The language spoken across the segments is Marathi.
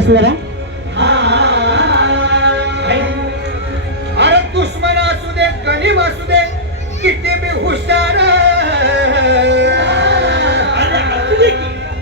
बसलं ना. अरे दुश्मन असू दे गणिम असू दे किती बी हुशार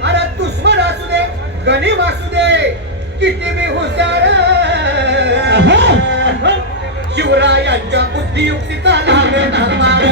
अरे दुश्मन असू दे गणिम असू दे किती बी हुशार शिवरायांच्या बुद्धियुक्तीचा लागणार मार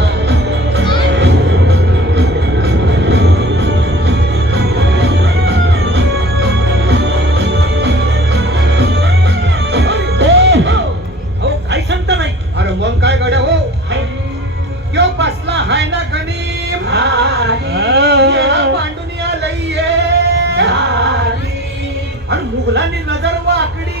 मुघलांनी नजर वाकडी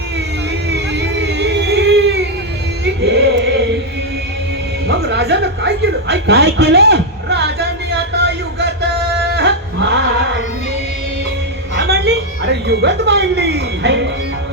मग राजानं काय केलं काय केलं राजांनी आता युगत मांडली अरे युगत मांडली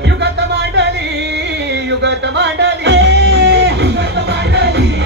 युगत मांडली युगत मांडली युगत मांडली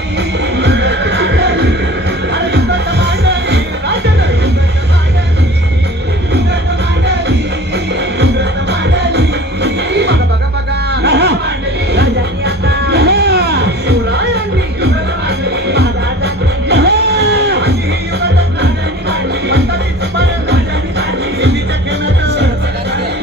अरे युगत मांडली राजानं युगत मांडली युगत मांडली युगत मांडली बघा बघा बघा मांडली राजांनी आता शिवरायांनी युगत मांडली महाराजांनी युगत मांडली पंतालीच मांडली राजांनी मांडली देवीच्या खेळात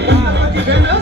गणपती खेळात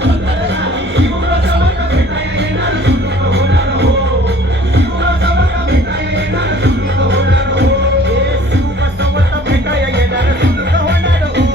शिवराजाला भेटायला येणार सुलूक होणार हो शिवराजाला भेटायला येणार सुलूक होणार हो शिवबसवत भेटायला येणार सुलूक होणार हो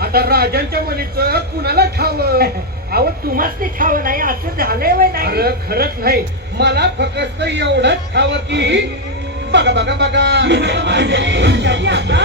आता राजांच्या मुलीचं कुणाला ठावं अहो तुम्हाच ते ठाव नाही असं झालंय वय नाही अरे खरंच नाही मला फक्त एवढंच ठावं की बघा बघा बघा राजांनी आता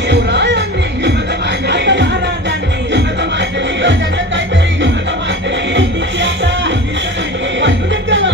शिवरायांनी आता महाराजांनी राजांनी काहीतरी किती आता वाटू दे त्याला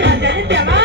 राजाने त्याला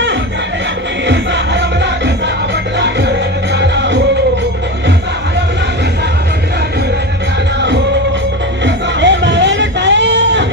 ए बाळाला टाळ्या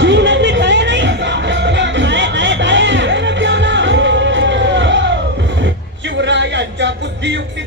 शिवरायांनी टाळ्या नाही टाळ्या शिवरायांच्या बुद्धियुक्ती